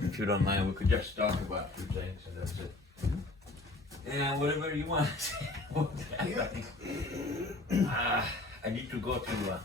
If you don't mind, we could just talk about a few things and that's it. And whatever you want to say. I need to go to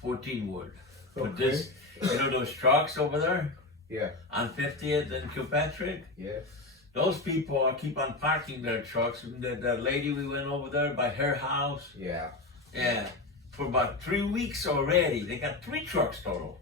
14 Wood. But this, those trucks over there? Yeah. On 50th and Kilpatrick? Yes. Those people keep on parking their trucks. The lady we went over there by her house. Yeah. Yeah. For about 3 weeks already. They got 3 trucks total.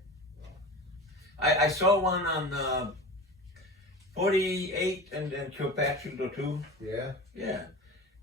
I saw one on 48 and Kilpatrick though too. Yeah. Yeah.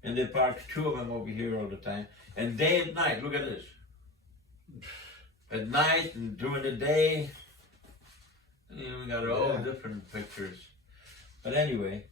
And they parked 2 of them over here all the time. And day and night, look at this. At night and during the day, we got all different pictures. But anyway,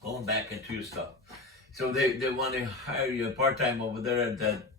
going back into your stuff. So they want to hire you part-time over there at that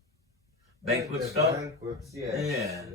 banquet stuff? Banquets, yes. Yeah. Yes.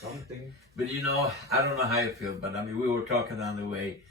Something. But I don't know how you feel, but I mean, we were talking on the way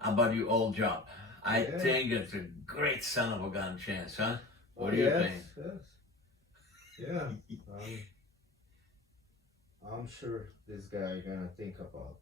about your old job. I think it's a great son of a gun chance, huh? What do you think? Yes. Yeah. I'm sure this guy gonna think about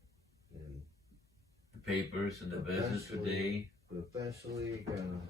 the papers and the business today. Potentially gonna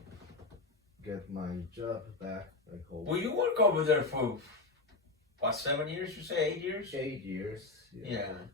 get my job back. I hope. Well, you work over there for what, 7 years? You say 8 years? 8 years. Yeah.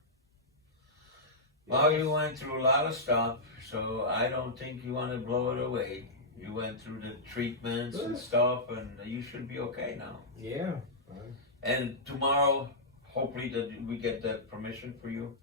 Well, you went through a lot of stuff, so I don't think you want to blow it away. You went through the treatments and stuff, and you should be okay now. Yeah. And tomorrow, hopefully, that we get that permission for you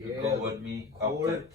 to go with me. Court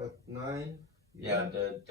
at 9. Yeah, that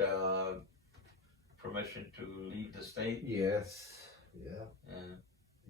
permission to leave the state. Yes. Yeah. Yeah.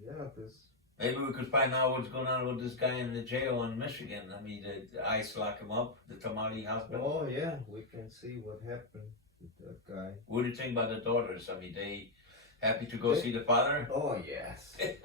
Yeah. This. Maybe we could find out what's going on with this guy in the jail in Michigan. I mean, the ICE lock him up, the Tamale hospital. Oh yeah, we can see what happened with that guy. What do you think about the daughters? I mean, they happy to go see the father? Oh yes. Yeah.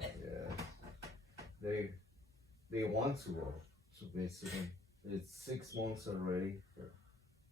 They want to go. So basically, it's 6 months already.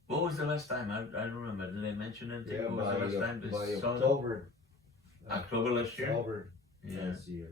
What was the last time? I don't remember. Did they mention it? Yeah, what was the last time they saw October. October last year? October last year.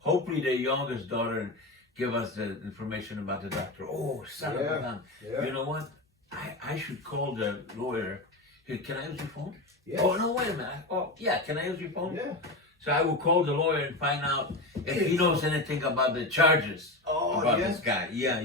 Hopefully the youngest daughter give us the information about the doctor. Oh, son of a gun. Yeah. You know what? I should call the lawyer. Here, can I use your phone? Yes. Oh, no, wait a minute. Oh, yeah, can I use your phone? Yeah. So I will call the lawyer and find out if he knows anything about the charges about this guy. Yeah.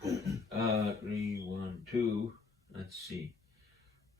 312. Let's see.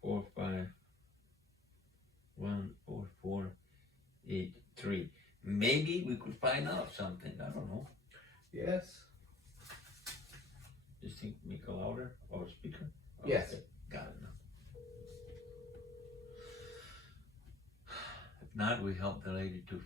4514483. Maybe we could find out something. I don't know. Yes. Just think, make a louder or speaker? Oh, yes. Okay. Got it now. If not, we help the lady to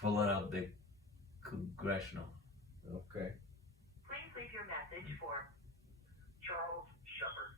fill it out the congressional. Okay. Please leave your message for Charles Shepard.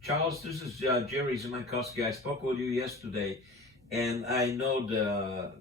Charles, this is Jerry Zimankowski. I spoke with you yesterday, and I know the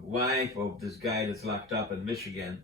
wife of this guy that's locked up in Michigan.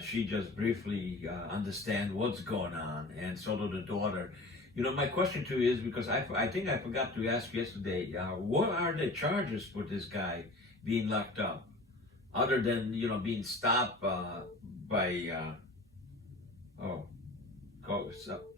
She just briefly understand what's going on, and so do the daughter. My question to you is, because I think I forgot to ask yesterday, what are the charges for this guy being locked up? Other than, being stopped by,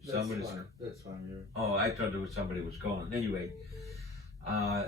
somebody's... That's fine. Oh, I thought there was somebody was calling. Anyway,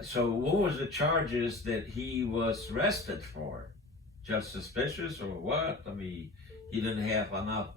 so what was the charges that he was arrested for? Just suspicious or what? I mean, he didn't have enough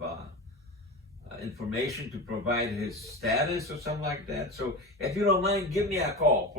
information to provide his status or something like that. So if you don't mind, give me a call,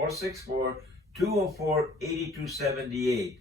464-204-8278.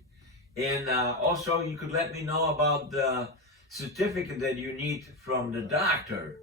And also you could let me know about the certificate that you need from the doctor.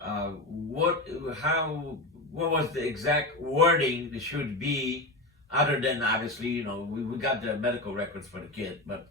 What was the exact wording that should be, other than obviously, we got the medical records for the kid, but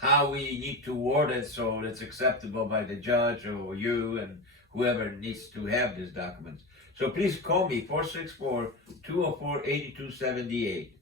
how we need to word it so it's acceptable by the judge or you and whoever needs to have these documents. So please call me, 464-204-8278.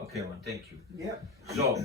Okay, well, thank you. Yeah. So,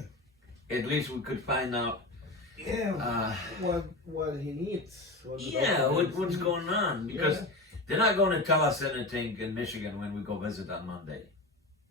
at least we could find out what he needs. What's going on, because they're not going to tell us anything in Michigan when we go visit on Monday.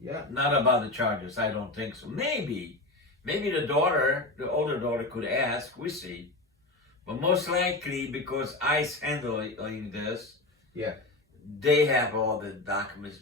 Yeah. Not about the charges, I don't think so. Maybe Maybe the daughter, the older daughter, could ask. We see, but most likely because ICE handling this, Yeah. they have all the documents.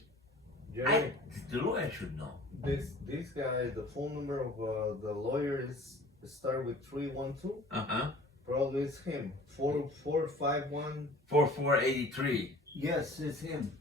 Jerry, The lawyer should know. this guy, the phone number of the lawyer is start with 312. Probably it's him. 4451. 4483. Yes, it's him.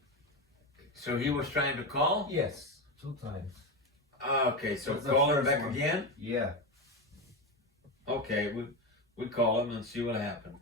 So he was trying to call. Yes, 2 times. Okay, so That's the call him first back one. again. Yeah. Okay, we call him and see what happened.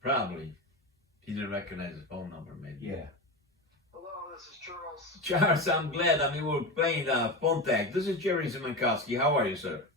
Probably he didn't recognize the phone number. Maybe. Yeah. Hello, this is Charles. Charles, I'm glad. I mean, we're playing phone tag. This is Jerry Zemankowski. How are you, sir?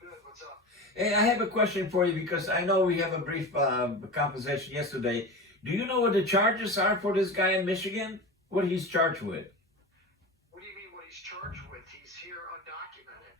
Good, what's up? Hey, I have a question for you because I know we have a brief conversation yesterday. Do you know what the charges are for this guy in Michigan? What he's charged with? What do you mean what he's charged with? He's here undocumented.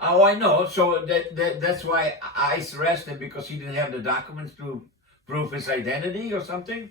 Oh, I know. So that's why ICE arrested him because he didn't have the documents to prove his identity or something?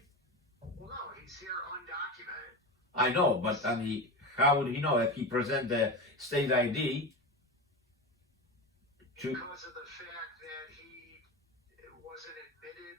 Well, no, he's here undocumented. I know, but I mean, how would he know if he present the state ID? Because of the fact that he wasn't admitted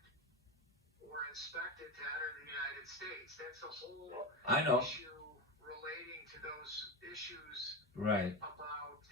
or inspected to enter the United States. That's the whole I know. issue relating to those issues Right. about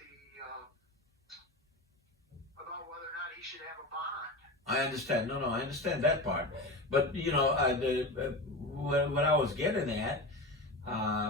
about whether or not he should have a bond. I understand. No, I understand that part. But you know, what I was getting at,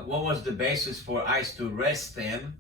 what was the basis for ICE to arrest him?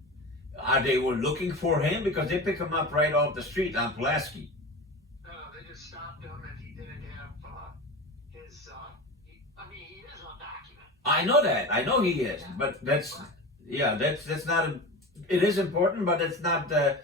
They were looking for him because they pick him up right off the street on Pulaski. No, they just stopped him and he didn't have his. I mean, he is undocumented. I know that. I know he is. But that's not. It is important, but it's not the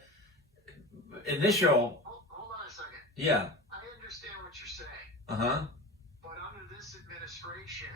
initial. Hold on a second. Yeah. I understand what you're saying, but under this administration,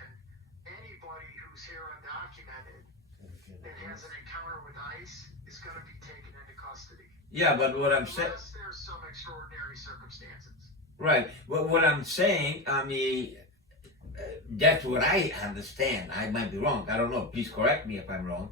anybody who's here undocumented that has an encounter with ICE is going to be taken into custody. Yeah, but what I'm saying. Unless there's some extraordinary circumstances. Right. Well, what I'm saying, I mean, that's what I understand. I might be wrong. I don't know. Please correct me if I'm wrong.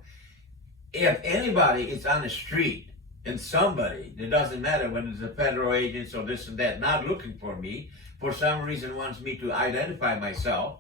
If anybody is on the street and somebody, it doesn't matter whether it's a federal agent or this and that, not looking for me, for some reason wants me to identify myself,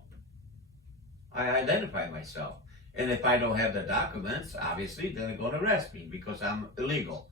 I identify myself. And if I don't have the documents, obviously, then they're going to arrest me because I'm illegal.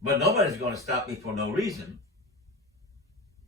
But nobody's going to stop me for no reason.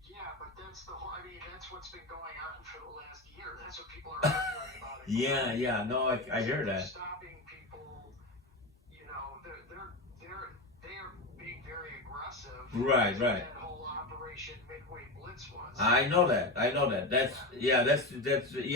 Yeah, but that's the whole. I mean, that's what's been going on for the last year. That's what people are arguing about. Yeah. No, I hear that. Stopping people, you know, they are being very aggressive. Right. That whole Operation Midway Blitz was. I know that. That's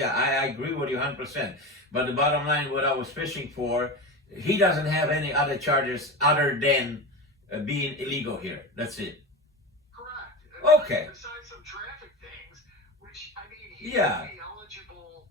I agree with you 100%. But the bottom line, what I was fishing for, he doesn't have any other charges other than being illegal here. That's it. Correct. Okay. Besides some traffic things, which I mean, he Yeah. would be eligible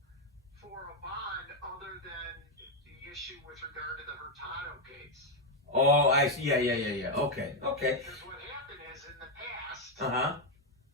for a bond other than the issue with regard to the Hurtado case. Oh, I see. Yeah. Okay. Because what happened is in the past,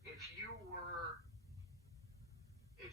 if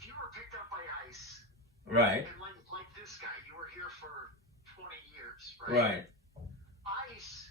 you were picked up by ICE, Right. and like this guy, you were here for 20 years, Right. ICE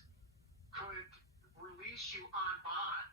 could release you on bond,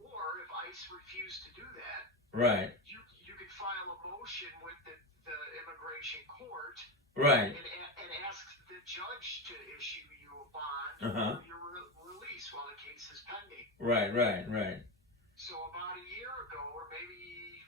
or if ICE refused to do that, Right. you could file a motion with the immigration court, Right. and ask the judge to issue you a bond for your release while the case is pending. Right. So about a year ago, or maybe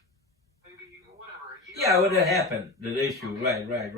whatever, a year Yeah, ago, what had happened? The issue. Right. The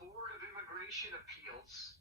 Board of Immigration Appeals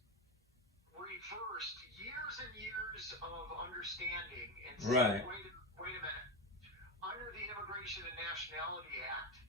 reversed years and years of understanding and said, Right. wait a minute. Under the Immigration and Nationality Act,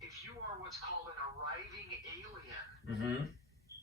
if you are what's called an arriving alien,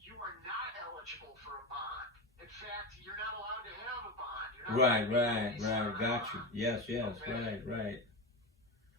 you are not eligible for a bond. In fact, you're not allowed to have a bond. You're not allowed to be released on a Got you. bond. Yes. Okay. Right.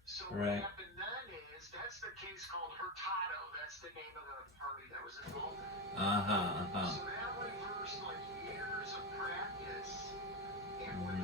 So Right. what happened then is, that's the case called Hurtado. That's the name of the party that was involved in it. So that reversed like years of practice. And what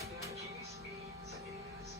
that case means is,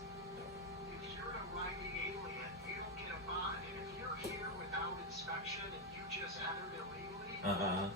if you're an arriving alien, you don't get a bond. And if you're here without inspection and you just entered illegally, even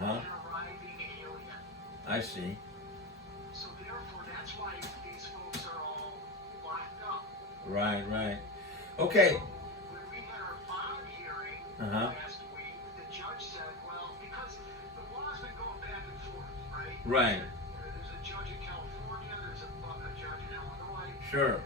Uh-huh. an arriving alien. I see. So therefore, that's why these folks are all locked up. Right, right. So Okay. when we had our bond hearing Uh-huh. last week, the judge said, well, because the law's been going back and forth, right? Right. There's a judge in California, there's a judge in Illinois. Sure.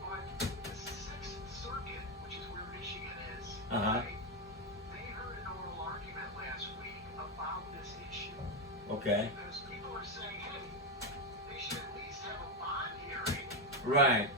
But the Sixth Circuit, which is where Michigan is, Uh-huh. right? They heard an oral argument last week about this issue. Okay. Because people are saying, hey, they should at least have a bond hearing. Right.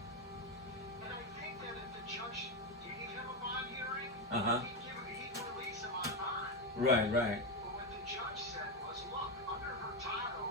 And I think that if the judge gave him a bond hearing, Uh-huh. he'd release him on bond. Right, right. But what the judge said was, look, under Hurtado,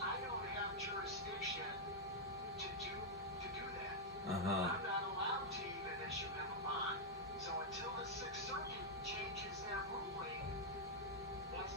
I don't have jurisdiction to do that. Uh-huh. I'm not allowed to even issue him a bond. So until the Sixth Circuit changes their ruling, that's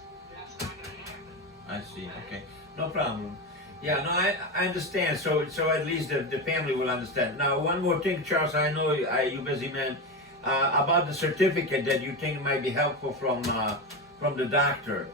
not going to happen. I see. Okay. No problem. Yeah, no, I understand. So at least the family will understand. Now, one more thing, Charles. I know you busy man. About the certificate that you think might be helpful from the doctor,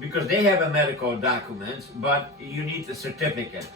because they have a medical documents, but you need the certificate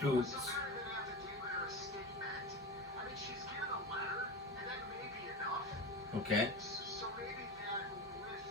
to. Some kind of an affidavit or a statement. I mean, she's given a letter, and that may be enough. Okay. So maybe that with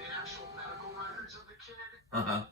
the actual medical records of the kid Uh-huh.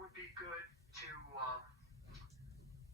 would be good to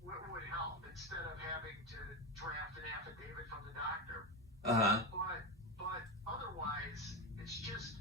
would help instead of having to draft an affidavit from the doctor. Uh-huh. But otherwise, it's just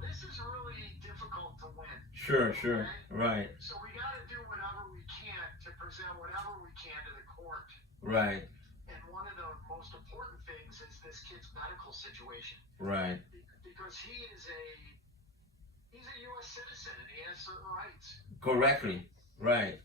this is really difficult to win. Sure. Okay? Right. So we got to do whatever we can to present whatever we can to the court. Right. And one of the most important things is this kid's medical situation. Right. Because he's a U.S. citizen and he has certain rights. Correctly. Right.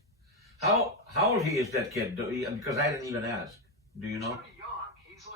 How old he is that kid? Because I didn't even ask. Do you He's know? pretty young. He's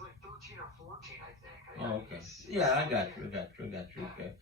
like 13 or 14, I think. Oh, okay. Yeah, I got you. Okay.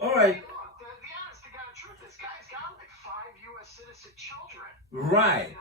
All I right. mean, look, the honest to God truth, this guy's got like 5 U.S. citizen children. Right.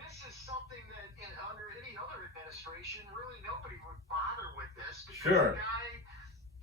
This is something that under any other administration, really nobody would bother with this. Because Sure. the guy,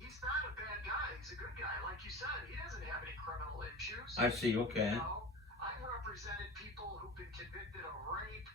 he's not a bad guy. He's a good guy. Like you said, he doesn't have any criminal issues. I see. Okay. I've represented people who've been convicted of rape.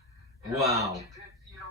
And Wow. I've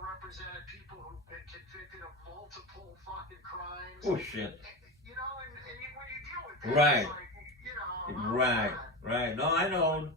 represented people who've been convicted of multiple fucking crimes. Oh shit. And when you deal with that, Right. it's like, Right. Right. No, I know.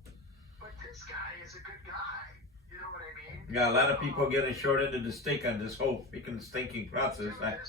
But this guy is a good guy. You know what I mean? Yeah, a lot of people getting short end of the stick on this whole freaking stinking process. Dude,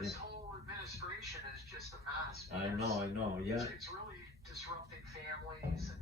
this whole administration is just a mess. I know. Yeah. It's really disrupting families, and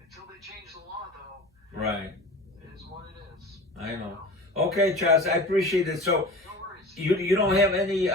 until they change the law, though, Right. it is what it is. I know. Okay, Charles, I appreciate it. So No worries. you don't have any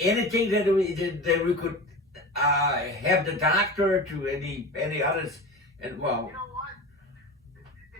anything that we could have the doctor to any others, and well. You know what?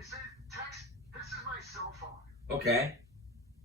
Is it text? This is my cell phone. Okay.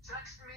Text me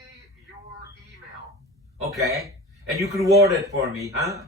your email, Okay. And you can word it for me, huh? and I'll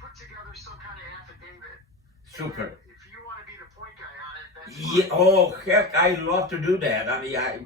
put together some kind of affidavit. Super. And if you want to be the point guy on it, that's Yeah. fine. Oh heck, I love to do that. I mean, I don't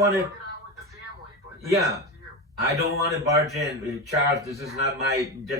want to. Work it out with the family, but that's Yeah. up to you. I don't want to barge in, Charles. That's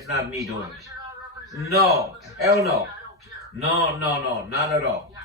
not me As doing long it. as you're not representing No, someone that's hell against no. me, I don't care. No, not at all. Yeah.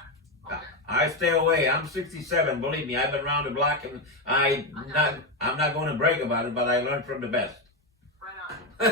Okay. I stay away. I'm 67. Believe me, I've been around the block, and I'm not going to brag about it, but I learned from the best. Right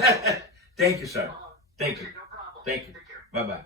on. Thank you, sir. Thank Okay, you. no problem. Thank you. Take care. Bye bye.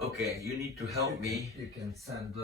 Okay, you need to help me. You can send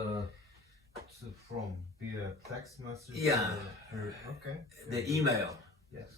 from via text message. Yeah. Okay. The email. Yes.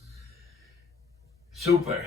Super.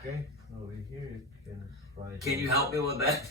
Okay. Over here you can write. Can you help me with that?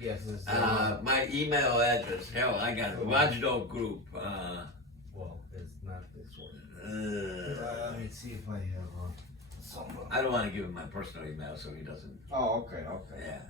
Yes. It's, My email address. Hell, I got a Watchdog group. well, it's not this one. Uh, Let me see if I have some. I don't want to give him my personal email so he doesn't. Oh, okay, okay. Yeah.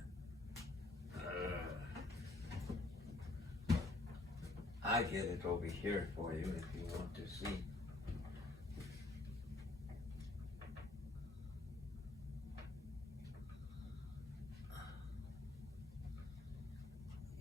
I get it over here for you if you want to see.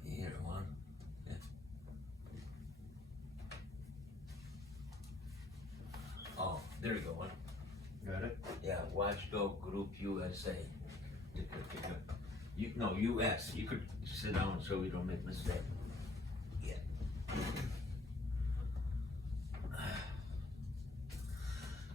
Here, one. Yeah. There you go. Got it? Yeah, Watchdog Group USA. No, US. You could sit down so we don't make mistakes. Yeah.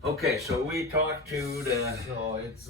Okay, so we talked to the. So it's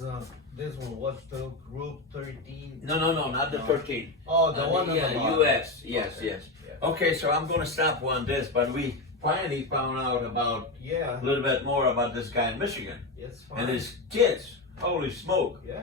this one, Watchdog Group 13. No, not the 13. Oh, the one on the bottom. US. Yes, Okay. yes. Yeah. Okay, so I'm going to stop on this, but we finally found out about Yeah. a little bit more about this guy in Michigan It's fine. and his kids. Holy smoke! Yeah.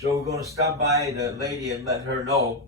So we're going to stop by the lady and let her know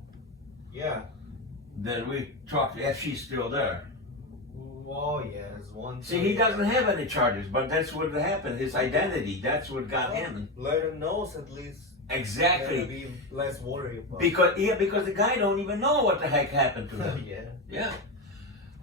Yeah. that we talked if she's still there. Oh yes, one. See, he doesn't have any charges, but that's what happened. His identity, that's what got him. Let him know at least. Exactly. Gotta be less worried about. Because the guy don't even know what the heck happened to him. Yeah. Yeah.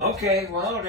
Okay, well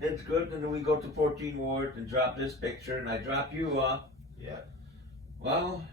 that's good. And then we go to 14 Ward and drop this picture, and I drop you off. Yeah. Well,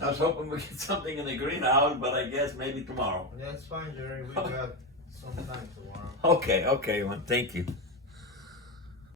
I was hoping we get something in the greenhouse, but I guess maybe tomorrow. That's fine, Jerry. We got some time tomorrow. Okay, man. Thank you.